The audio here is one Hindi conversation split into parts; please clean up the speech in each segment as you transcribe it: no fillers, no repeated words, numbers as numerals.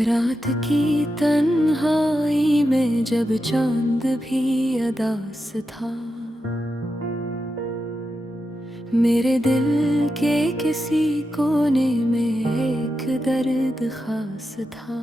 रात की तन्हाई में जब चांद भी अदास था, मेरे दिल के किसी कोने में एक दर्द खास था।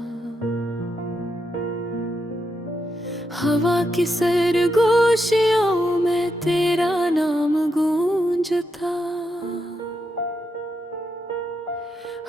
हवा की सरगोशियों में तेरा नाम गूंजता,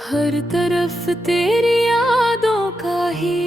हर तरफ तेरी यादों का ही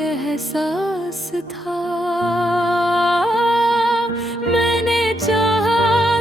एहसास था। मैंने चाहा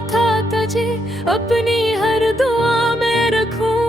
था तुझे अपनी हर दुआ में रखूं,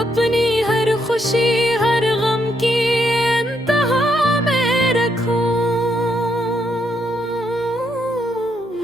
अपनी हर खुशी हर गम की इंतहा में रखूं,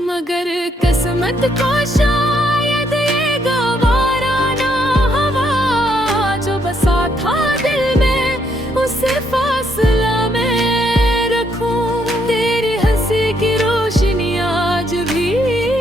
मगर किस्मत को शायद ये गवारा ना हवा, जो बसा था दिल में उसे फासला में रखूं। तेरी हंसी की रोशनी आज भी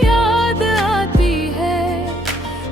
याद आती है,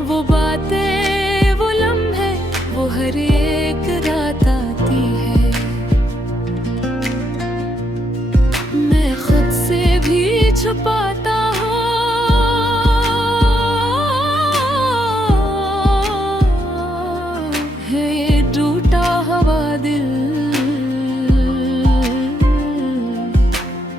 वो बातें वो लम्हे वो हर एक रात आती है। मैं खुद से भी छुपाता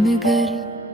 मगर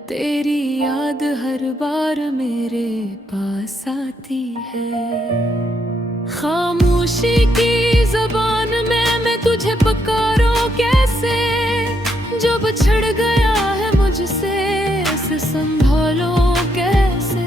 तेरी याद हर बार मेरे पास आती है। खामोशी की ज़बान में मैं तुझे पुकारूं कैसे, जो बिछड़ गया है मुझसे उसे संभालूं कैसे।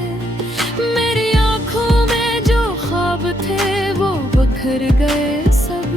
मेरी आँखों में जो ख्वाब थे वो बिखर गए सब,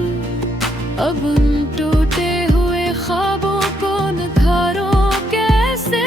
अब उन टूटे हुए ख्वाबों को निखारूं कैसे।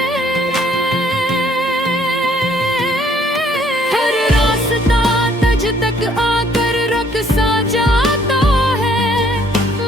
हर रास्ता तुझ तक आकर रुक सा जाता है,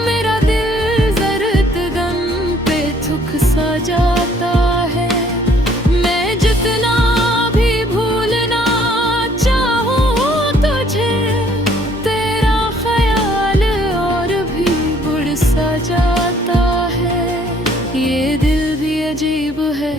मेरा दिल जर्द गम पे थुक सा जाता है। मैं जितना भी भूलना चाहूं तुझे, तेरा ख्याल और भी बुढ़ सा जाता है। ये दिल भी अजीब है,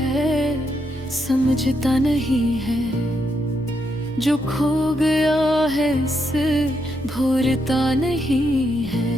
समझता नहीं है, जो खो गया है इसे भूलता नहीं है।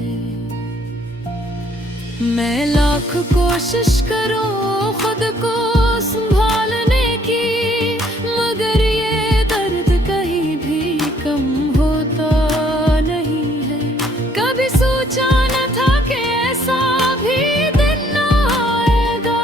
मैं लाख कोशिश करूं खुद को संभालने की, मगर ये दर्द कहीं भी कम होता नहीं है। कभी सोचा न था कि ऐसा भी दिन आएगा,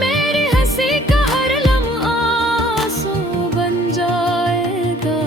मेरी हंसी का हर लम्हा आंसू बन जाएगा।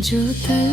जो तल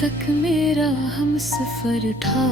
तक मेरा हम सफर था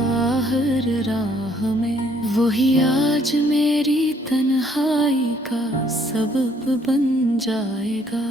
हर राह में, वही आज मेरी तन्हाई का सबब बन जाएगा।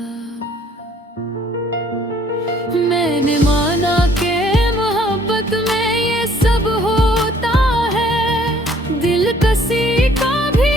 मैंने माना कि मोहब्बत में ये सब होता है, दिल किसी का भी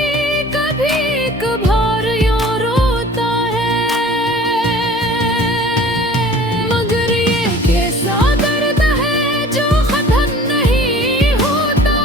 कभी कभार यूं रोता है। मगर ये कैसा दर्द है जो खत्म नहीं होता,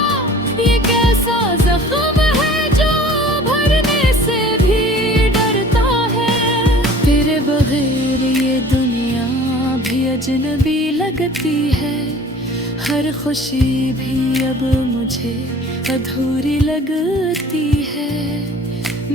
ये कैसा जख्म है जो भरने से भी डरता है। तेरे बगैर ये दुनिया भी अजनबी लगती है, हर खुशी भी अब मुझे अधूरी लगती है।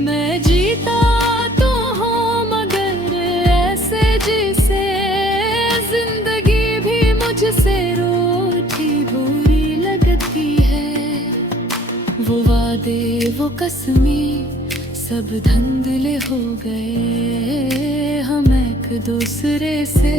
मैं जीता तो हूँ मगर ऐसे जिसे जिंदगी भी मुझसे रूठी बुरी लगती है। वो वादे वो कसमी सब धुंधले हो गए, हम एक दूसरे से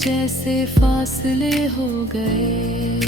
जैसे फासले हो गए।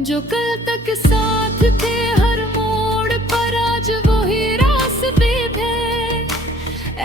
जो कल तक साथ थे हर मोड़ पर आज वही रास्ते थे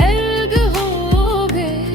अलग हो गए।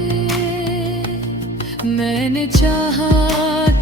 मैंने चाहा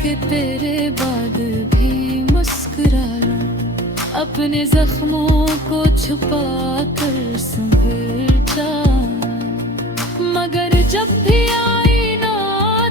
कि तेरे बाद भी मुस्कुरा लूं, अपने जख्मों को छुपा कर संभल जाऊं, मगर जब भी आईना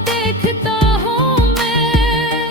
देखता हूँ मैं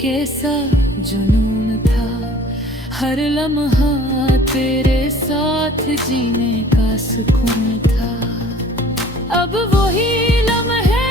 कैसा जुनून था, हर लम्हा तेरे साथ जीने का सुकून था। अब वही लम्हे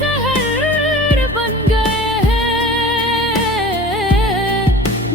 ज़हर बन गए हैं,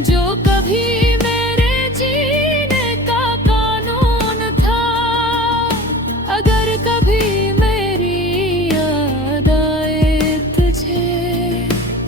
जो कभी मेरे जीने का कानून था। अगर कभी मेरी याद आए तुझे,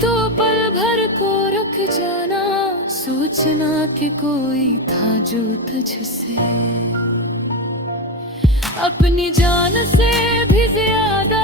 तो पल भर को रख जाना, सोचना कि कोई था जो तुझसे अपनी जान से भी ज्यादा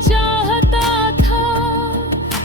चाहता था।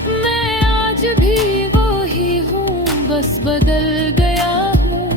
मैं आज भी वो ही हूँ, बस बदल गया हूँ।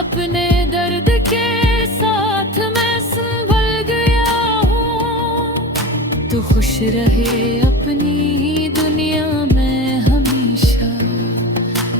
अपने दर्द के साथ मैं संभल गया हूँ। तू खुश रहे अपनी ही दुनिया में हमेशा,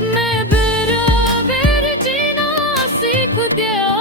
मैं बराबर जीना सीख गया।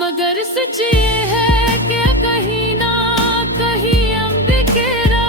मगर सच ये है कि कहीं ना कहीं हम बिखेरा,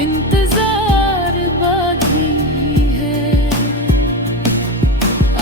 इंतजार बाकी है।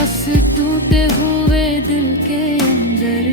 अस टूटे हुए दिल के अंदर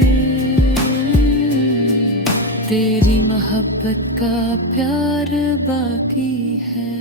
तेरी मोहब्बत का प्यार बाकी है।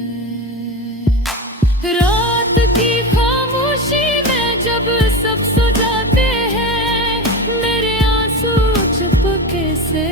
रात की खामोशी में जब सब सो जाते हैं, मेरे आंसू चुपके से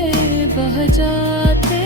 बह जाते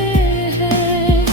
हैं।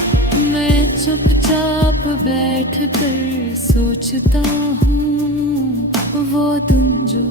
मैं चुपचाप बैठ कर सोचता हूँ, वो दिन जो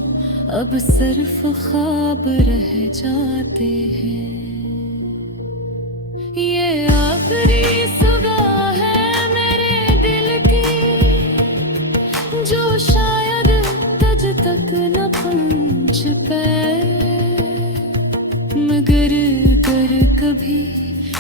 अब सिर्फ ख्वाब रह जाते हैं। ये आखिरी सुबह है मेरे दिल की, जो शायद तुझ तक न पहुंच पाए। मगर कर कभी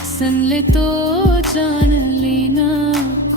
सुन ले तो जान लेना,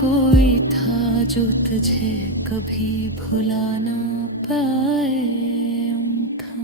कोई था जो तुझे कभी भुला ना पाए था।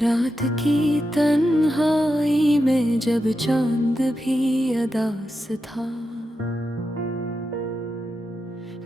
रात की तन्हाई में जब चांद भी अदास था,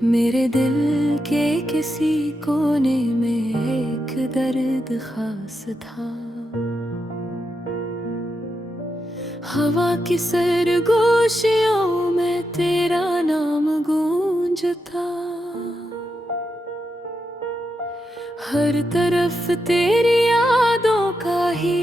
मेरे दिल के किसी कोने में एक दर्द खास था। हवा की सरगोशियों में तेरा नाम गूंजता, हर तरफ तेरी यादों का ही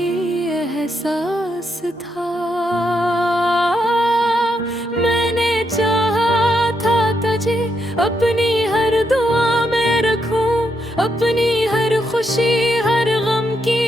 एहसास था। मैंने चाहा था तुझे अपनी हर दुआ में रखूं, अपनी हर खुशी हर गम की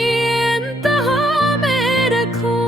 इंतहा में रखूं।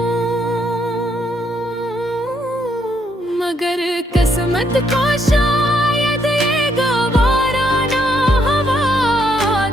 मगर किस्मत को शायद ये गवारा ना हवा,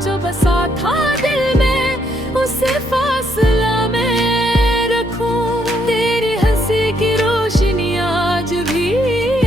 जो बसा था दिल में उसे फासला में रखूं। तेरी हंसी की रोशनी आज भी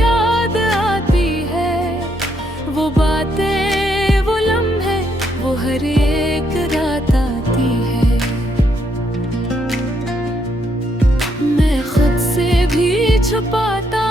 याद आती है, वो बातें वो लम्हे वो हर एक रात आती है। मैं खुद से भी छुपाता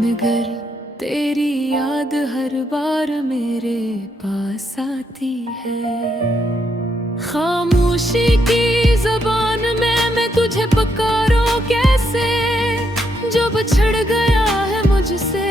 मगर तेरी याद हर बार मेरे पास आती है। खामोशी की ज़बान में मैं तुझे पुकारूं कैसे, जो बिछड़ गया है मुझसे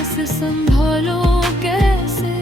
उसे संभालो कैसे।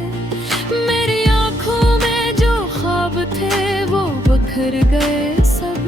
मेरी आँखों में जो ख्वाब थे वो बिखर गए सब,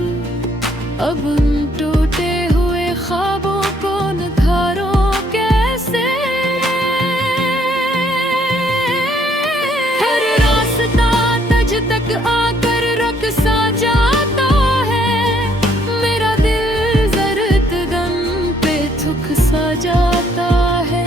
अब उन टूटे हुए ख्वाबों को निखारो कैसे। हर रास्ता तुझ तक आकर रुक सा जाता है, मेरा दिल जर्द गम पे थुक सा जाता है।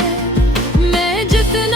मैं जितना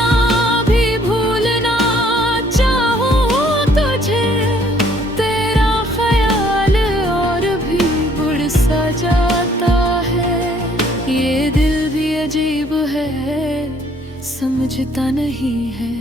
समझता नहीं है,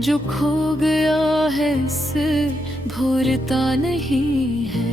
जो खो गया है इसे भूलता नहीं है।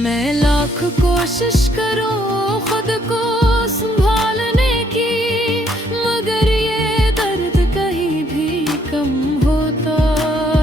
मैं लाख कोशिश करूं खुद को संभालने की, मगर ये दर्द कहीं भी कम होता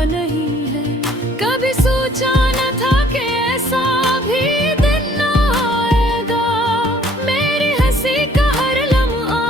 नहीं है। कभी सोचा न था कि ऐसा भी दिन आएगा, मेरी हंसी का हर लम्हा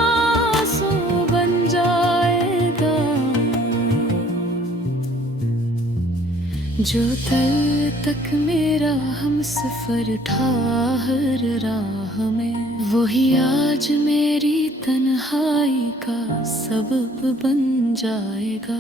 आंसू बन जाएगा। जो तल तक मेरा हम सफर था हर राह में, वही आज मेरी तन्हाई का सबब बन जाएगा।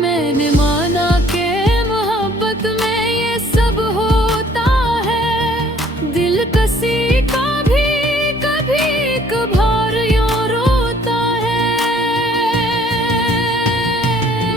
मैंने माना कि मोहब्बत में ये सब होता है, दिल किसी का भी कभी कभार यूं रोता है।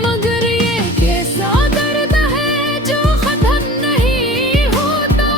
मगर ये कैसा दर्द है जो खत्म नहीं होता,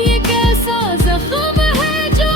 ये कैसा जख्म है जो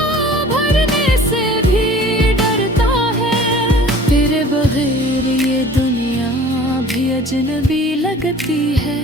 भरने से भी डरता है। तेरे बगैर ये दुनिया भी अजनबी लगती है,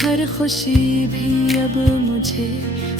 हर खुशी भी अब मुझे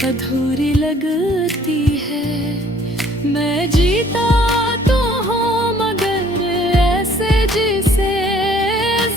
अधूरी लगती है। मैं जीता तो हूँ मगर ऐसे जैसे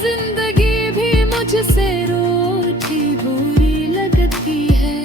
जिंदगी भी मुझसे रूठी बुरी लगती है।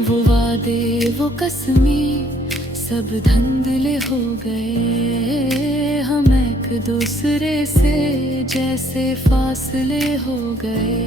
वो वादे वो कसमें सब धुंधले हो गए, हम एक दूसरे से जैसे फासले हो गए।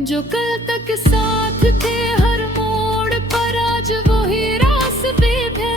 जो कल तक साथ थे हर मोड़ पर, आज वही रास्ते थे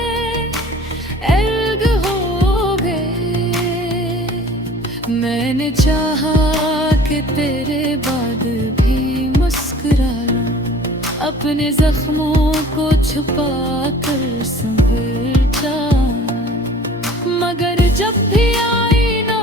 अलग हो गए। मैंने चाहा कि तेरे बाद भी मुस्कुरा लूं, अपने जख्मों को छुपा कर संभल जाऊं। मगर जब भी आईना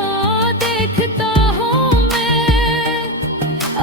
देखता हूँ मैं,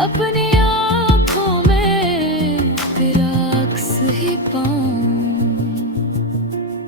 अपनी आँखों में तेरा अक्स ही पाऊं।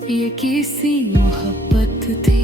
ये किसी मोहब्बत थी,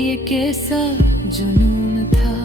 ये कैसा जुनून था,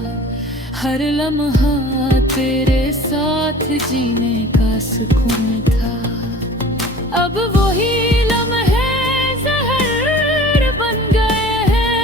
हर लम्हा तेरे साथ जीने का सुकून था। अब वही लम्हे जहर बन गए हैं,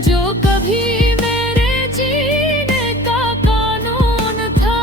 जो कभी मेरे जीने का कानून था।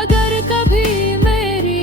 अगर कभी मेरी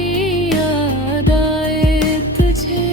याद आए तुझे,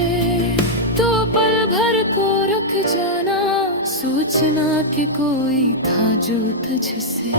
तो पल भर को रुक जाना, सोचना कि कोई था जो तुझसे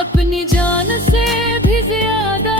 अपनी जान से भी ज्यादा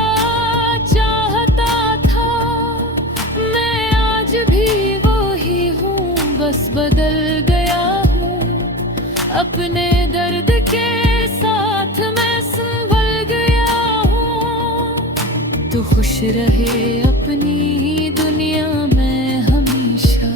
चाहता था। मैं आज भी वो ही हूँ, बस बदल गया हूँ। अपने दर्द के साथ मैं संभल गया हूँ। तू खुश रहे अपनी दुनिया में हमेशा,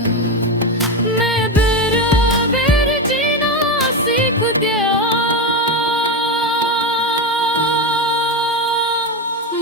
मैं बेराबेर जीना सीख गया।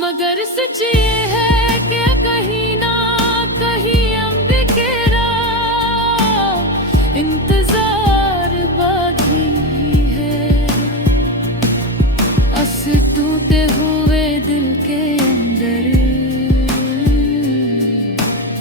मगर सच ये है कि कहीं ना कहीं हम बिखेरा, इंतजार बाकी है। अस टूटे हुए दिल के अंदर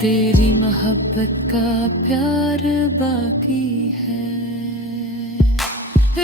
तेरी मोहब्बत का प्यार बाकी है।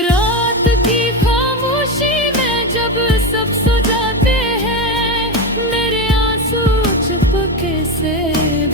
रात की खामोशी में जब सब सो जाते हैं, मेरे आंसू चुपके से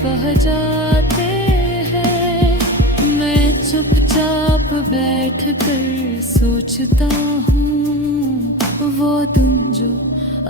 बह जाते हैं। मैं चुपचाप बैठ कर सोचता हूँ, वो दिन जो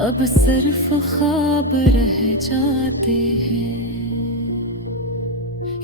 अब सिर्फ ख्वाब रह जाते हैं।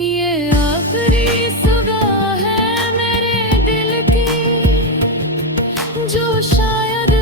ये आखिरी सुबह है मेरे दिल की, जो शायद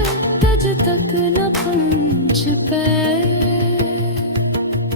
तुझ तक न पहुंच पाए।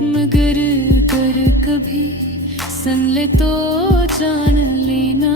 मगर कर कभी सुन ले तो जान लेना,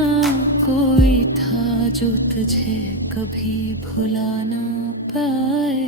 कोई था जो तुझे कभी भुला ना पाए।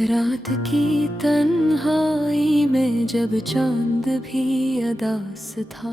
रात की तन्हाई में जब चांद भी अदास था,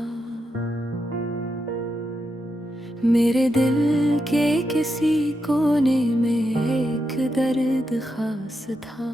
मेरे दिल के किसी कोने में एक दर्द खास था।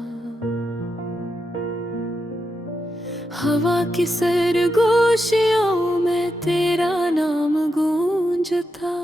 हवा की सरगोशियों में तेरा नाम गूंजता,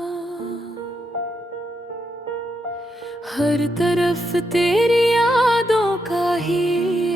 हर तरफ तेरी यादों का ही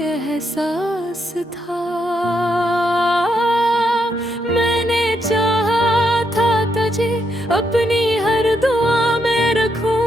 एहसास था। मैंने चाहा था तुझे अपनी हर दुआ में रखूं,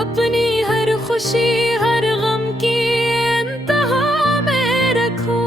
अपनी हर खुशी हर गम की इंतहा में रखूं,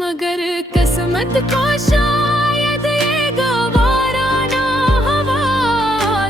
मगर किस्मत को शायद ये गवारा ना हवा,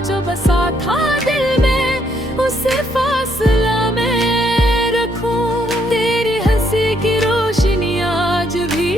जो बसा था दिल में उसे फासला में रखूं। तेरी हंसी की रोशनी आज भी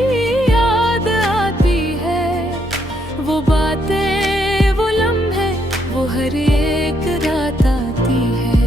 याद आती है, वो बातें वो लम्हे वो हर एक रात आती है।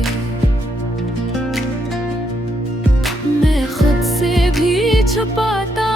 मैं खुद से भी छुपाता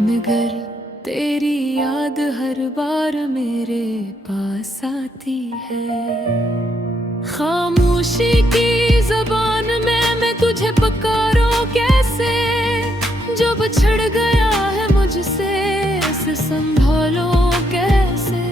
मगर तेरी याद हर बार मेरे पास आती है। खामोशी की ज़बान में मैं तुझे पुकारूं कैसे, जो बिछड़ गया है मुझसे उसे संभालो कैसे।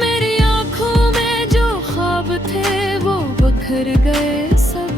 मेरी आँखों में जो ख्वाब थे वो बिखर गए सब,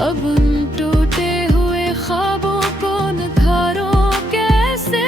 अब उन टूटे हुए ख्वाबों को निखारो कैसे।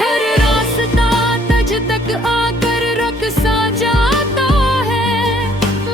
हर रास्ता तुझ तक आकर रुक सा जाता है,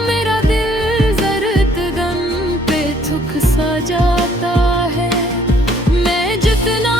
मेरा दिल जर्द दम पे थुक सा जाता है। मैं जितना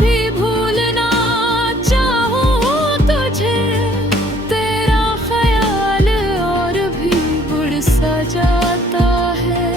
भी भूलना चाहूँ तुझे, तेरा ख्याल और भी बुढ़ सा जाता है।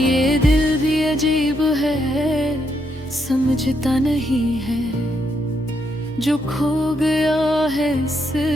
ये दिल भी अजीब है, समझता नहीं है, जो खो गया है इसे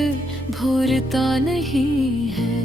भूलता नहीं है।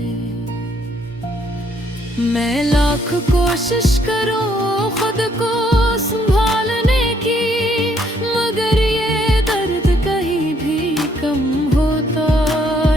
मैं लाख कोशिश करूं खुद को संभालने की, मगर ये दर्द कहीं भी कम होता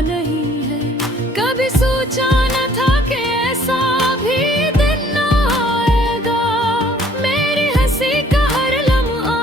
नहीं है। कभी सोचा न था कि ऐसा भी दिन आएगा, मेरी हंसी का हर लम्हा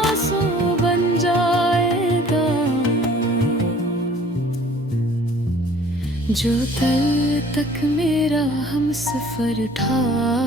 आंसू बन जाएगा। जो तल तक मेरा हम सफर था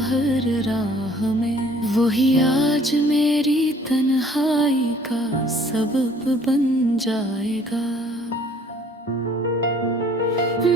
हर राह में, वही आज मेरी तन्हाई का सबब बन जाएगा।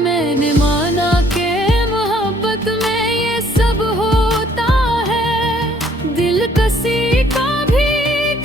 मैंने माना कि मोहब्बत में ये सब होता है, दिल किसी का भी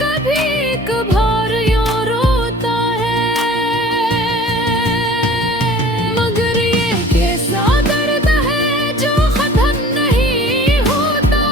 कभी कभार यूं रोता है। मगर ये कैसा दर्द है जो खत्म नहीं होता,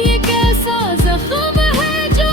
ये कैसा जख्म है जो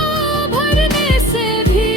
भरने से भी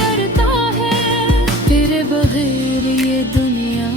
डरता है। तेरे बगैर ये दुनिया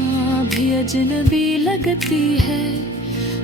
भी अजनबी लगती है,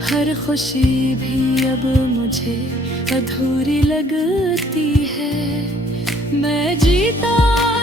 हर खुशी भी अब मुझे अधूरी लगती है। मैं जीता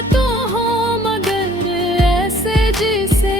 तो हूँ मगर ऐसे जिसे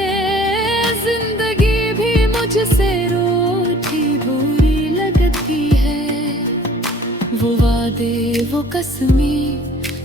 जिंदगी भी मुझसे रूठी बुरी लगती है। वो वादे वो कसमें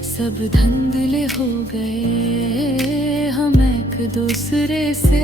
सब धुंधले हो गए, हम एक दूसरे से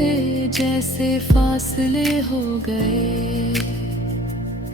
जैसे फासले हो गए।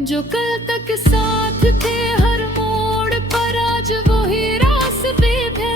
जो कल तक साथ थे हर मोड़ पर आज वो ही रास्ते थे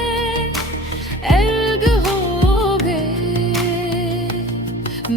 अलग हो गए।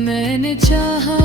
मैंने चाहा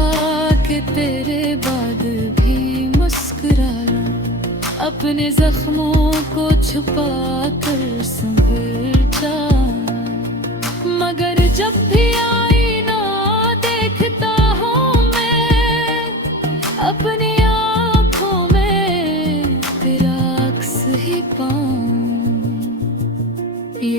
कि तेरे बाद भी मुस्कुरा लूं, अपने जख्मों को छुपा कर संभल जाऊं, मगर जब भी आईना देखता हूँ मैं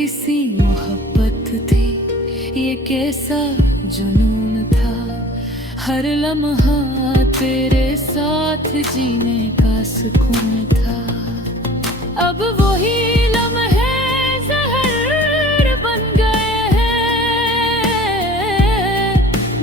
कैसी मोहब्बत थी, ये कैसा जुनून था। हर लम्हा तेरे साथ जीने का सुकून था। अब वही लम्हे ज़हर बन गए हैं,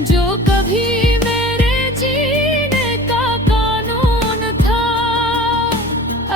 जो कभी मेरे जीने का कानून था।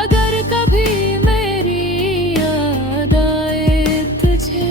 अगर कभी मेरी याद आए तुझे,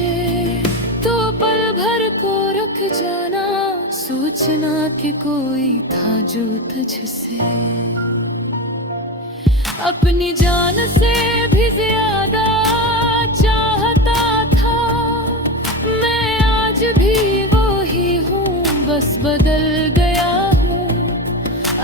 तो पल भर को रुक जाना, सोचना कि कोई था जो तुझसे अपनी जान से भी ज्यादा चाहता था। मैं आज भी वो ही हूँ, बस बदल गया हूँ।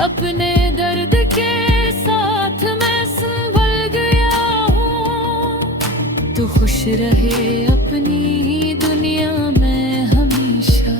अपने दर्द के साथ मैं संभल गया हूँ। तू खुश रहे अपनी ही दुनिया में हमेशा,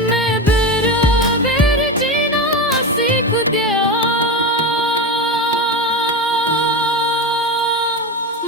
मैं बेराबेर जीना सीख गया।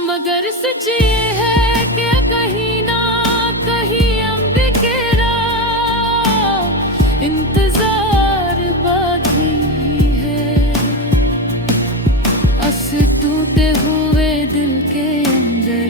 मगर सच ये है कि कहीं ना कहीं हम बिखेरा, इंतजार बाकी है। अस टूटे हुए दिल के अंदर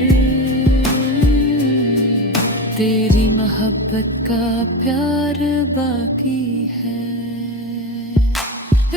तेरी मोहब्बत का प्यार बाकी है।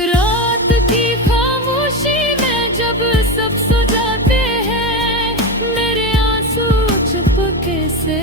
रात की खामोशी में जब सब सो जाते हैं, मेरे आंसू चुपके से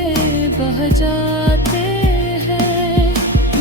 बह जाते हैं।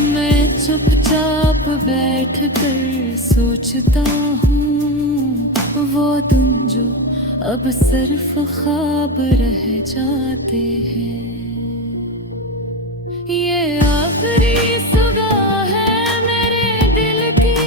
मैं चुपचाप बैठ कर सोचता हूँ, वो दिन जो अब सिर्फ ख्वाब रह जाते हैं। ये आखिरी सुबह है मेरे दिल की,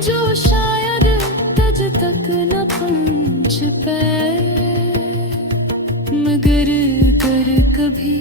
जो शायद तुझ तक न पहुंच पाए। मगर कर कभी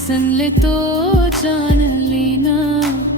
संग ले तो जान लेना,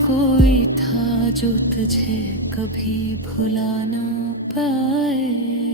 कोई था जो तुझे कभी भुला ना पाए।